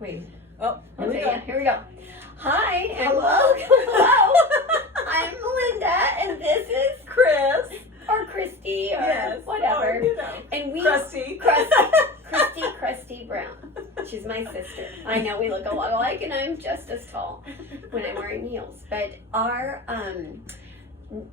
Wait. Oh, Okay, yeah, here we go. Hi, and welcome. Hello. I'm Linda, and this is Chris. or Christy, or Yes. whatever. Or, you know, And we Krusty. Christy Brown. She's my sister. I know we look a lot alike, and I'm just as tall when I'm wearing heels. But our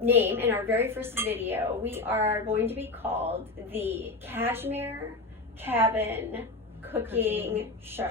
name in our very first video, we are going to be called the Cashmere Cabin Cooking Show.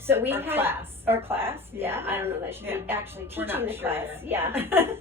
So we Our had class. our class. Yeah. I don't know that should be actually We're teaching not the sure class. yet. Yeah.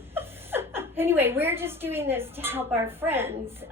Anyway, we're just doing this to help our friends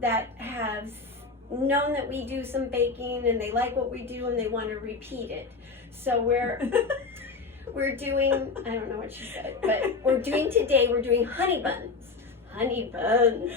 that have known that we do some baking and they like what we do and they want to repeat it. So we're doing, I don't know what she said, but we're doing honey buns. Honey buns.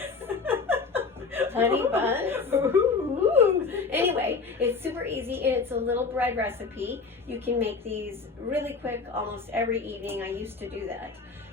Honey buns. Ooh. Anyway, it's super easy and it's a little bread recipe. You can make these really quick almost every evening. I used to do that.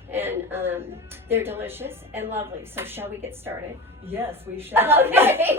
And they're delicious and lovely. So shall we get started? Yes, we shall. Okay.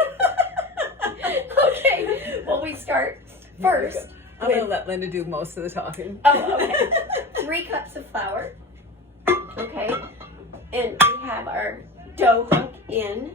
Okay. Well, we start first. I'm going to let Linda do most of the talking. Oh, okay. 3 cups of flour. Okay. And we have our dough hunk in.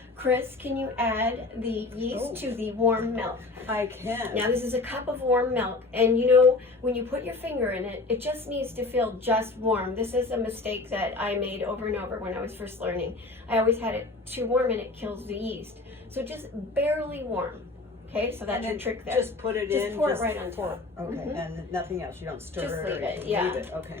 Chris, can you add the yeast to the warm milk? I can. Now this is a cup of warm milk, and you know, when you put your finger in it, it just needs to feel just warm. This is a mistake that I made over and over when I was first learning. I always had it too warm and it kills the yeast. So just barely warm. Okay, so that's your trick there. Just put it in. Just pour it right on top. Okay, and nothing else. You don't stir Just it. leave it, Or yeah. Leave it. Okay,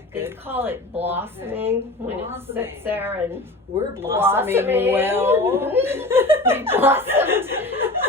They good. call it blossoming when it sits there and We're blossoming well. We blossomed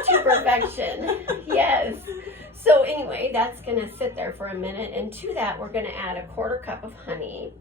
to perfection. Yes. So anyway, that's gonna sit there for a minute, and to that we're gonna add a 1/4 cup of honey.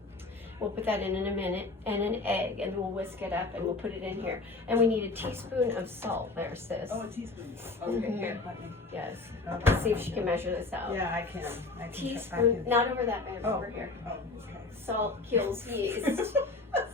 We'll put that in a minute, and an egg, and we'll whisk it up and we'll put it in here. And we need a teaspoon of salt there, sis. Oh, a teaspoon. Okay, good. Let me. Yes. Okay. Let's see if she can measure this out. Yeah, I can. Teaspoon, not over that bad, over here. Oh, okay. Salt kills yeast.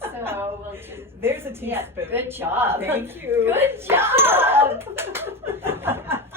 So we'll just, There's a teaspoon. yeah, good job. Thank you. Good job.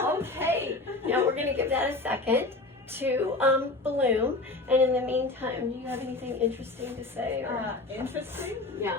Okay, now we're gonna give that a second to bloom. And in the meantime, do you have anything interesting to say? Or? Interesting? Yeah.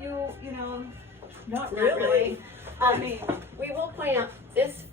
You know, not Not really. really. I mean, We will point out this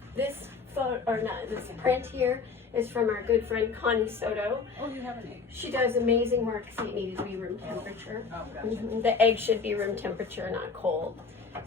photo, or not, this print here is from our good friend Connie Soto. oh, you have an egg. She does amazing work. See, it needed to be room temperature. Oh, gotcha. The egg should be room temperature, not cold.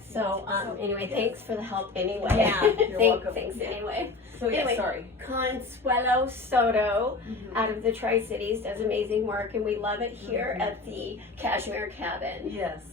So anyway, thanks for the help anyway. Yeah, you're welcome. Thanks anyway. So yeah, Anyway. sorry. Consuelo Soto out of the Tri-Cities does amazing work, and we love it here at the Cashmere Cabin. Yes.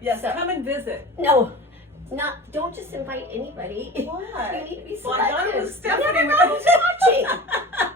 Yes, So- come and visit. No, don't just invite anybody. What? You need to be Well, I thought it was selective. Stephanie. You never know who's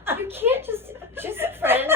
watching. You can't just friends.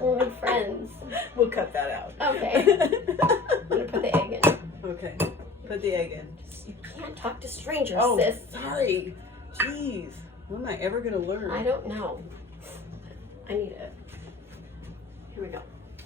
Only friends. We'll cut that out. Okay. I'm gonna put the egg in. Okay. Put the egg in. You can't talk to strangers, Oh, sis. sorry. Jeez. When am I ever going to learn? I don't know. I need it. Here we go.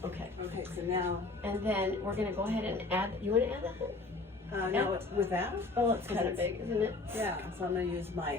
Okay. Okay, so now, And then we're gonna go ahead and add. You want to add that? now it's with that? Oh, it's kind of big, isn't it? Yeah, so I'm going to use my,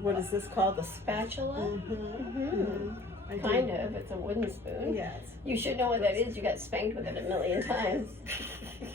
what is this called? The Spatula. Mm-hmm. Kind of. It's a wooden spoon. Yes. You should know what that is. You got spanked with it a million times.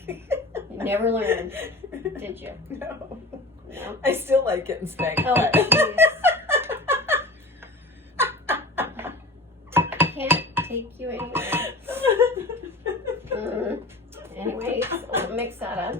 You never learned, did you? No. No. I still like getting spanked. Oh, but- jeez. Can't take you anywhere. Anyways, we'll mix that up.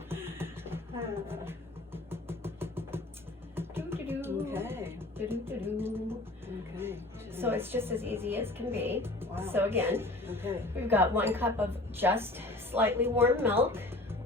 Do-do-do. Okay. Do-do-do-do. Okay. So it's just as easy as can be. Wow. So again, Okay. we've got 1 cup of just slightly warm milk.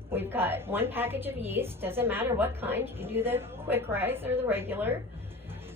We've got 1 package of yeast, doesn't matter what kind. You can do the quick rise or the regular.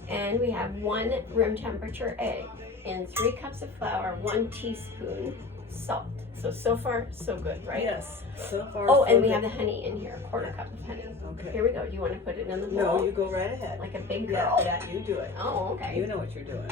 And we have 1 room temperature egg and 3 cups of flour, 1 teaspoon salt. So far, so good, right? Yes. So far. Oh, so and we good. have the honey in here, 1/4 cup of honey. Okay. Here we go. Do you want to put it in the bowl? No, you go right ahead. Like a big Yeah, girl? yeah, you do it. Oh, okay. You know what you're doing.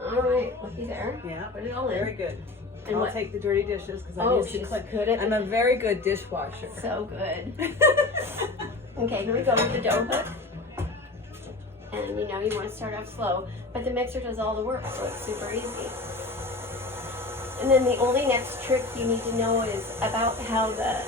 All right, looky there. Yeah. Put it all in. Very good. And I'll what? take the dirty dishes because I'm Oh, used to she's clean. good at I'm a very good dishwasher. So good. Okay, here we go with the dough hook. and you know, you want to start off slow, but the mixer does all the work, so it's super easy. And then the only next trick you need to know is about how it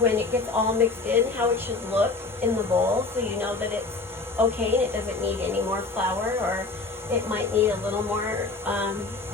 when it gets all mixed in, how it should look in the bowl, so you know that it's okay and it doesn't need any more flour, or it might need a little more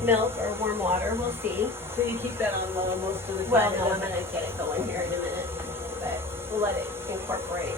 milk or warm water. We'll see. So you keep that on low most of the time? Well, no, I'm going to get it going here in a minute, but we'll let it incorporate.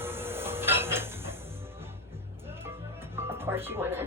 Of course, you want to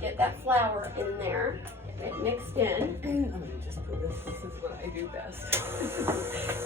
get that flour in there, get it mixed in. I'm going to just put this. This is what I do best.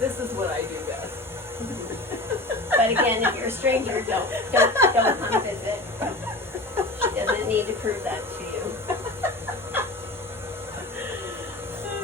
This is what I do best. But again, if you're a stranger, don't come visit. She doesn't need to prove that to you.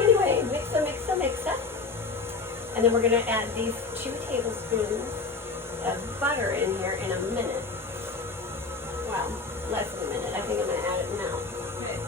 Anyway, mix up. And then we're going to add these 2 tablespoons of butter in here in a minute. Well, less than a minute. I think I'm going to add it now. Okay.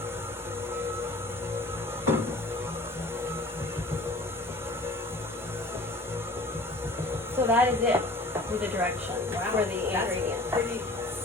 So that is it for the directions for the That's ingredients. pretty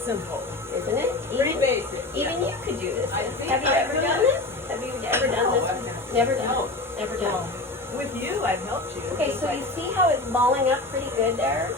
simple. Isn't it? Pretty basic. Even you could do this. I think Have you I ever could. done this? Have you ever done No, this? I've never. Never done No. it. Never done it. With you, I've helped you. Okay, so you see how it's balling up pretty good there?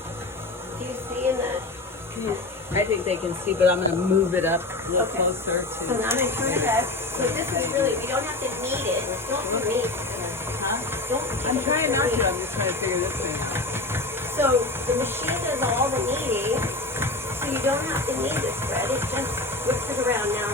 Do you see in that? I think they can see, but I'm going to move it up a little Okay. closer to. So now I'm going to turn it up. So this is really, we don't have to knead it. Don't knead. Huh? Don't. I'm trying not to. I'm just trying to figure this thing out. So the machine does all the kneading, so you don't have to knead this bread. It just whips it around now.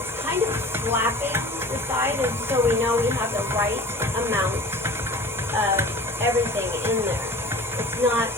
It's kind of slapping the side, and so we know we have the right amount of everything in there. It's not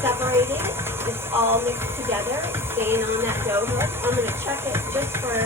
separated. It's all mixed together. It's staying on that dough hook. I'm going to check it just for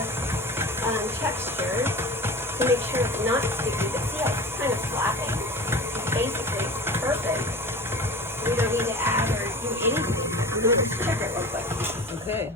texture to make sure it's not sticky. But see how it's kind of slapping? It's basically perfect. We don't need to add or do anything. Let's check it real quick. Okay.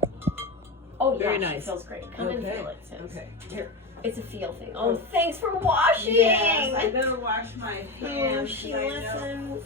Oh, yeah, Very it nice. feels great. Come and Okay. feel it, sis. Okay. Here. It's a feel thing. Oh, thanks for washing. Yes, I better wash my Oh, hands. she I know. listens.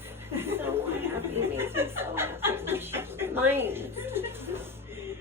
So happy. It makes me so happy. Mine.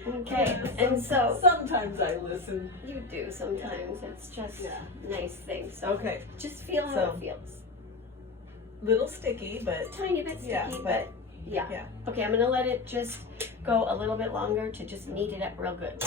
Okay, and so Sometimes I listen. you do sometimes. It's just Yeah. nice things. So Okay. just feel how So- it feels. Little sticky, but Tiny bit sticky, Yeah, but yeah. yeah. Okay, I'm gonna let it just go a little bit longer to just knead it up real good.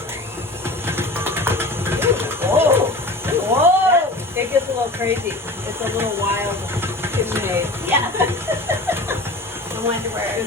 Whoa! Whoa! It gets a little crazy. It's a little wild. It's made. Yeah. I wonder where.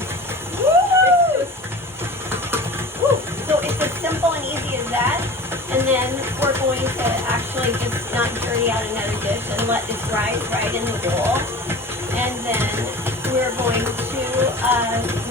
Woo! Woo. So it's as simple and easy as that. And then we're going to actually just not dirty out another dish and let this rise right in the bowl. And then we're going to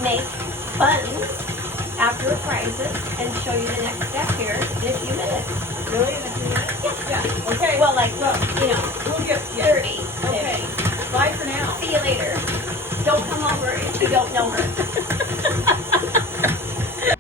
make buns after it rises and show you the next step here in a few minutes. Really? In a few minutes? Yeah. Okay. Well, like, you know, We'll get 30. Okay. Bye for now. See you later. Don't come over if you don't know her.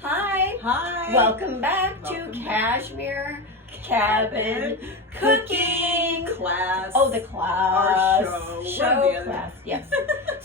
Hi. Hi. Welcome back Welcome to back. Cashmere Cabin Cooking. Class. Oh, the class. Our show. Show We're in. class. Yes.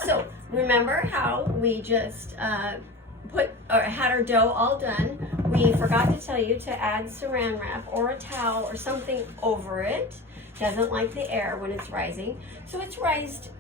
So remember how we just had our dough all done. We forgot to tell you to add saran wrap or a towel or something over it. Doesn't like the air when it's rising. So it's rised,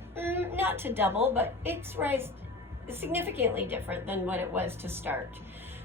not to double, but it's rised significantly different than what it was to start.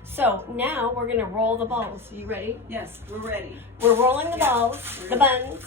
So now we're gonna roll the balls. Are you ready? Yes, we're ready. We're rolling the Yeah. balls, the buns,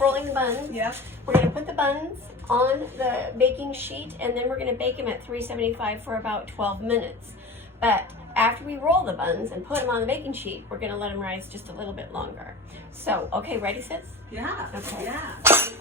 rolling the buns. Yep. We're gonna put the buns on the baking sheet and then we're gonna bake them at 375 for about 12 minutes. But after we roll the buns and put them on the baking sheet, we're gonna let them rise just a little bit longer. So, okay, ready, sis? Yeah. Okay. Yeah.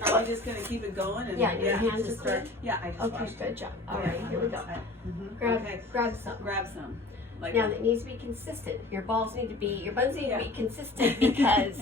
Are we just gonna keep it going? And Yeah, your hands just are clean? Yeah, I just Okay, washed good job. All Yeah. right, here we go. Mhm. Grab, Okay. grab some. Grab some. Like Now it needs to be consistent. Your buns need to be Yeah. consistent because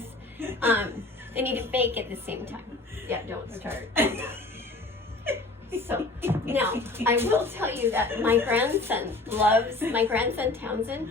they need to bake at the same time. Yeah, don't start doing that. So now I will tell you that my grandson Townsend,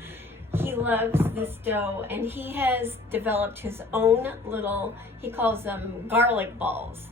he loves this dough and he has developed his own little, he calls them garlic balls.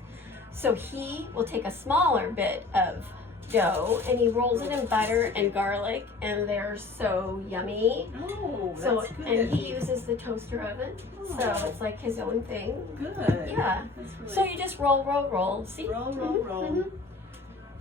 So he will take a smaller bit of dough, and he rolls it in butter and garlic, and they're so yummy. Oh, that's So, good. and he uses the toaster oven, so Oh. it's like his own thing. Good. Yeah. That's really So you just roll, roll, roll. See? roll, roll, Mhm, roll. mhm.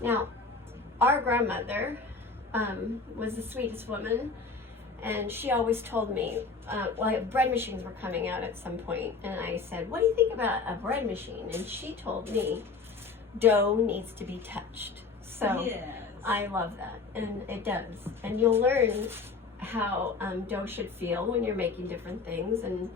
Now, our grandmother was the sweetest woman, and she always told me, well, bread machines were coming out at some point, and I said, what do you think about a bread machine? And she told me, dough needs to be touched. So Yes. I love that, and it does. And you'll learn how dough should feel when you're making different things, and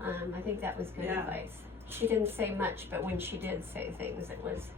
I think that was good Yeah. advice. She didn't say much, but when she did say things, it was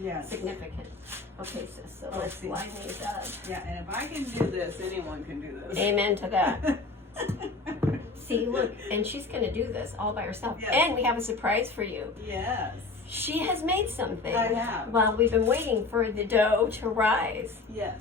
Yes. significant. Okay, sis, so Oh, let's see. line these up. Yeah, and if I can do this, anyone can do this. Amen to that. See, look, and she's going to do this all by herself. Yes. And we have a surprise for you. Yes. She has made something. I have. Well, we've been waiting for the dough to rise. Yes.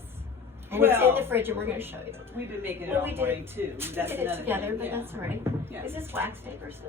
And it's in Well, the fridge, and we're going to show you. We've been making it Well, all we did morning too. We That's did it another together, thing. but Yeah. that's all right. Yeah. Is this wax tape or sis?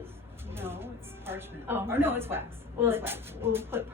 No, it's parchment. Oh. Or no, it's wax. Well, it's wax. we'll put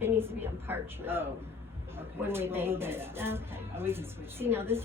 it needs to be on parchment Oh. Okay. when we Well, we'll bake do it. that. Okay. Oh, we can switch. See, now this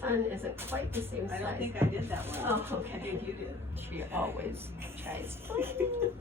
bun isn't quite the same I size. don't think I did that one. Oh, okay. I think you did. She always tries to,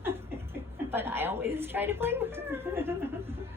but I always try to blame her.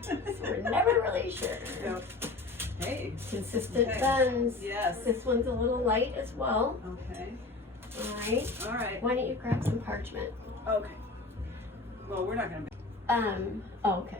So we're never really sure. Yep. Hey. Consistent Okay. buns. Yes. This one's a little light as well. Okay. All right. All right. Why don't you grab some parchment? Okay. Well, we're not gonna. Okay.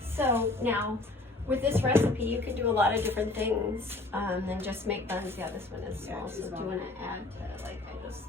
So now, with this recipe, you can do a lot of different things than just make buns. Yeah, this one is Yeah, small. too So do small. you want to add to, like, I just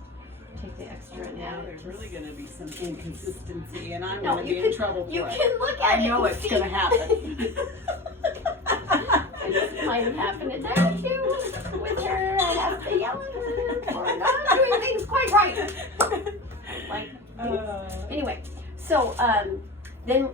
take the extra and Now add it. there's Just- really gonna be some inconsistency, and I'm No, gonna you be can- in trouble for You it. can look at I it. know and it's see. gonna happen. It might have happened a time or two with her. I have to yell at her for not doing things quite right. Like, anyway, so then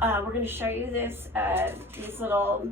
we're going to show you these little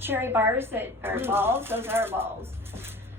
cherry bars that are balls. Those are balls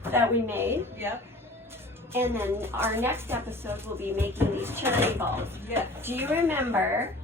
that we made. Yep. And then our next episode will be making these cherry balls. Yes. Do you remember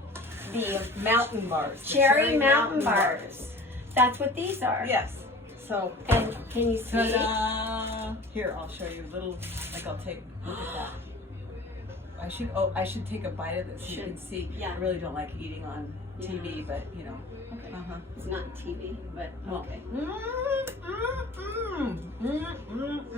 the Mountain bars. The cherry mountain bars? That's what these are. Yes. So. And can you see? Ta-da! Here, I'll show you a little. Like I'll take. Look at that. I should take a bite of this. So you Should. can see. Yeah. I really don't like eating on TV, but you know. Okay. Uh-huh. It's not TV, but okay.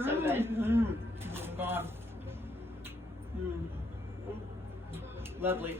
So good. Oh God. Lovely.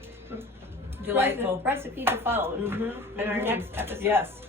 Delightful. Recipe to follow Mm-hmm. in our next episode. Yes.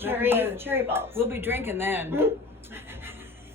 Cherry balls. We'll be drinking then.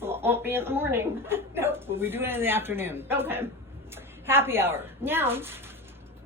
Well, it won't be in the morning. Nope. We'll be doing it in the afternoon. Okay. Happy hour. Now,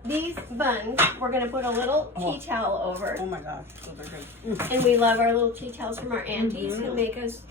these buns, we're going to put a little tea towel over. Oh my gosh. Those are good. And we love our little tea towels from our aunties who make us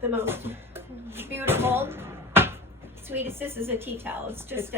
the most beautiful, sweetest. This is a tea towel. It's just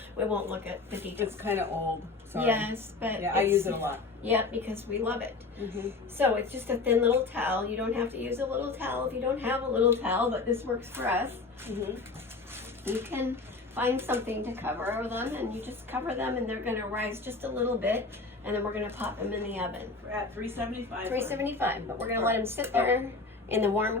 we won't look at the details. It's kind of old. Sorry. Yes, but Yeah, I use it a lot. Yeah, because we love it. Mm-hmm. So it's just a thin little towel. You don't have to use a little towel if you don't have a little towel, but this works for us. Mm-hmm. You can find something to cover them, and you just cover them, and they're going to rise just a little bit, and then we're going to pop them in the oven. We're at 375. 375, but we're going to let them sit there in the warm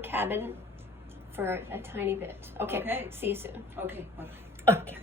cabin for a tiny bit. Okay. Okay. See you soon. Okay. Okay.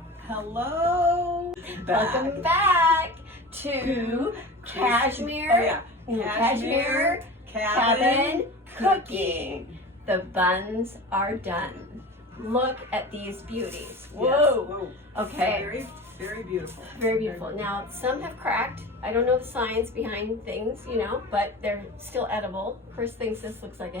Hello. Welcome back to Cashmere. Oh yeah. Cashmere Cabin Cooking. The buns are done. Look at these beauties. Whoa. Yes. Whoa. Okay. Very, very beautiful. Very beautiful. Now, some have cracked. I don't know the science behind things, but they're still edible. Chris thinks this looks like a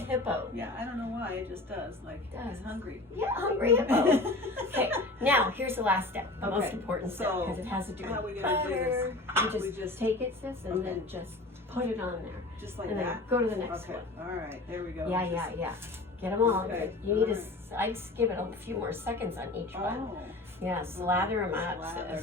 hippo. Yeah, I don't know why it just does. Like, does. he's hungry. Yeah, hungry hippo. Okay, now here's the last step, the most Okay, important step, so because it has to do how are we with gonna do butter. We You just- just take it, sis, and Okay. then just put it on there. Just like And then that. go to the next Okay. one. All right. There we go. Yeah, yeah, yeah. Get them all. Okay, You need to, alright. I just give it a few more seconds on each one. Oh. Yeah, slather them up, Slather.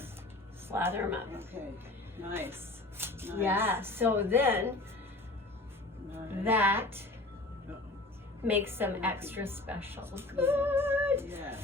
sis. Slather them up. Okay. Nice. Nice. Yeah, so then Nice. that Uh-oh. makes them extra special. Good. Yes.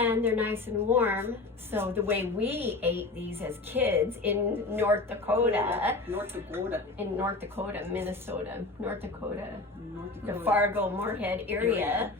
and they're nice and warm. So the way we ate these as kids in North Dakota, Minnesota, the Fargo, Moorhead area,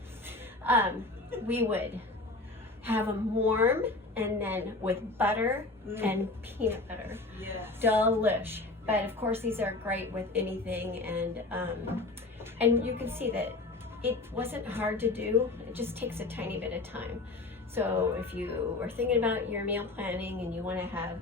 we would have them warm and then with butter and peanut butter. Yes. Delish. But of course these are great with anything, and you can see that it wasn't hard to do. It just takes a tiny bit of time. So if you are thinking about your meal planning and you want to have,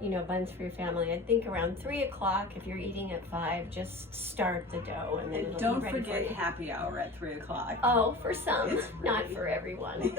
you know, buns for your family, I think around 3 o'clock. If you're eating at 5, just start the dough and then it'll don't be ready forget for you. happy hour at 3 o'clock. Oh, for some, not for everyone.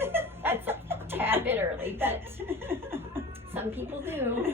That's a tad bit early, but some people do.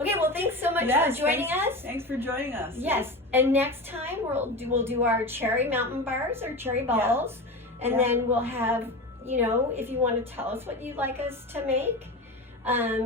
Okay, well, thanks so much for joining us. Thanks for joining us. Yes, and next time we'll do our cherry mountain bars or cherry balls, and then we'll have, you know, if you want to tell us what you'd like us to make,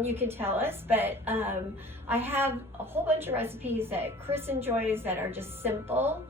you can tell us. But I have a whole bunch of recipes that Chris enjoys that are just simple,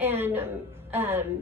and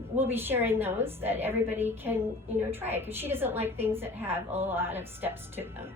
we'll be sharing those that everybody can, you know, try it, because she doesn't like things that have a lot of steps to them.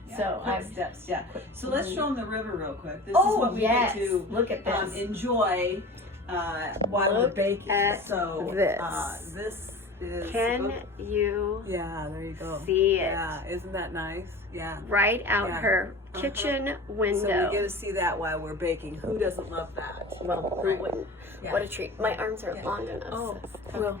Yeah, so quick I've steps. Yeah. So let's show them the river real quick. This is Oh what we yes, get to look at this. enjoy while we're Look baking. at So this. this is. Can you Yeah, there you go. see it? Yeah, isn't that nice? Yeah. Right out Yeah. her kitchen window. So we get to see that while we're baking. Who doesn't love that? Well, who wouldn't? Yeah. What a treat. My arms are long enough. Oh, so- well,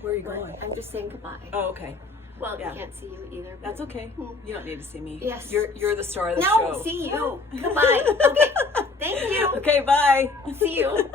where are you going? I'm just saying goodbye. Oh, okay. Well, yeah. you can't see you either. but- That's okay. You don't need to see me. Yes. You're the star of the No, show. see you. Goodbye. Okay. Thank you. Okay, bye. See you.